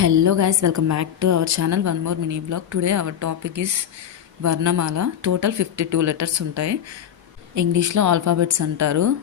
Hello guys, welcome back to our channel. One more mini vlog. Today our topic is వర్ణమాల. Total 52 letters ఉంటాయి. ఇంగ్లీష్లో alphabets అంటారు.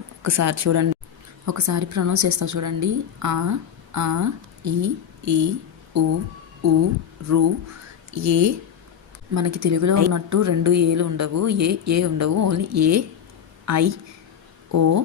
ఒకసారి pronounce చేస్తా చూడండి. ఆ, ఆ, ఈ, ఉ, ఊ, రు, ఏ. మనకి తెలుగులో ఉన్నట్టు రెండు ఏలు ఉండవు, ఏ ఉండవు. ఓన్లీ ఏ, ఐ, ఓ,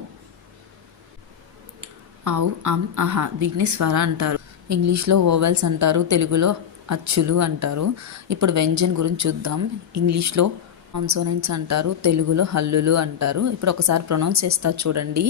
ఔ, అహ. వీటిని స్వర అంటారు. ఇంగ్లీష్లో ఓవెల్స్ అంటారు, తెలుగులో అచ్చులు అంటారు. ఇప్పుడు వ్యంజన్ గురించి చూద్దాం. ఇంగ్లీష్లో కాన్సోనెంట్స్ అంటారు, తెలుగులో హల్లులు అంటారు. ఇప్పుడు ఒకసారి ప్రొనౌన్స్ చేస్తా చూడండి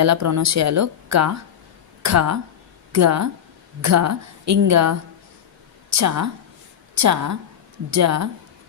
ఎలా ప్రొనౌన్స్ చేయాలో. క, ఖ, గ, ఘ, ఇంగ, చ, చ, జ,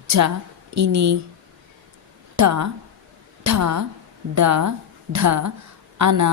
ఝ, ఇని, ట, ఠ, డ, ఢ, అన.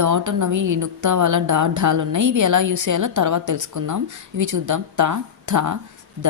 డాట్ ఉన్నవి నుక్తా వాళ్ళ డాలు ఉన్నాయి. ఇవి ఎలా యూస్ చేయాలో తర్వాత తెలుసుకుందాం. ఇవి చూద్దాం. త, థ, ద,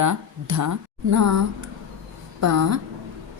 ధ, న, ప,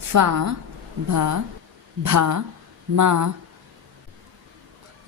ఫ, భ, భ, మ,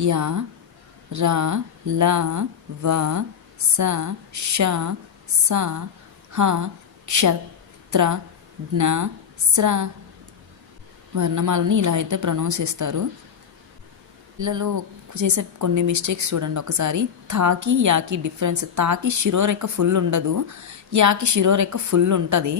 య, ర, ల, వ, స, ష, స, హ, క్ష, త్ర, జ్ఞ, స్ర. వర్ణమాలని ఇలా అయితే ప్రొనౌన్స్ చేస్తారు. పిల్లలు చేసే కొన్ని మిస్టేక్స్ చూడండి ఒకసారి. తాకి యాకి డిఫరెన్స్. తాకి శిరోరేఖ ఫుల్ ఉండదు, యాకి శిరోరేఖ ఫుల్ ఉంటుంది.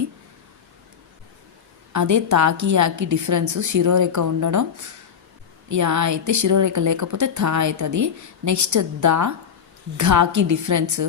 అదే తాకి యాకి డిఫరెన్స్ శిరోరేఖ ఉండడం, యా అయితే శిరోరేఖ లేకపోతే థా అవుతుంది. నెక్స్ట్ దా, ఘాకి డిఫరెన్స్.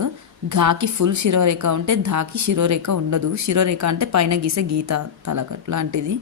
ఘాకి ఫుల్ శిరోరేఖ ఉంటే ధాకి శిరోరేఖ ఉండదు. శిరోరేఖ అంటే పైన గీసే గీత తలకట్ లాంటిది.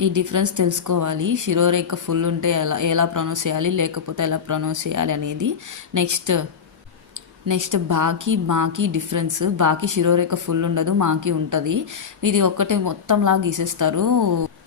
ఈ డిఫరెన్స్ తెలుసుకోవాలి. శిరోరేఖ ఫుల్ ఉంటే ఎలా ప్రొనౌన్స్ చేయాలి, లేకపోతే ఎలా ప్రొనౌన్స్ చేయాలి అనేది. నెక్స్ట్ బాకి మాకి డిఫరెన్స్. బాకి శిరోరేఖ ఫుల్ ఉండదు, మాకి ఉంటుంది. ఇది ఒక్కటే మొత్తంలా గీసేస్తారు.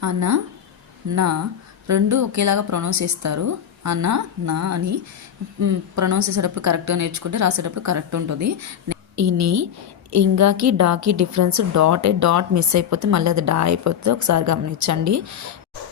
అన్న, నా రెండు ఒకేలాగా ప్రొనౌన్స్ చేస్తారు. అన్న, నా అని ప్రొనౌన్స్ చేసేటప్పుడు కరెక్ట్గా నేర్చుకుంటే రాసేటప్పుడు కరెక్ట్ ఉంటుంది. ఇని, ఇంగాకి డాకి డిఫరెన్స్. డాట్ మిస్ అయిపోతే మళ్ళీ అది డా అయిపోతుంది. ఒకసారి గమనించండి.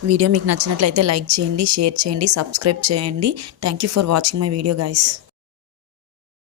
వీడియో మీకు నచ్చినట్లయితే లైక్ చేయండి, షేర్ చేయండి, సబ్స్క్రైబ్ చేయండి. Thank you for watching my video guys.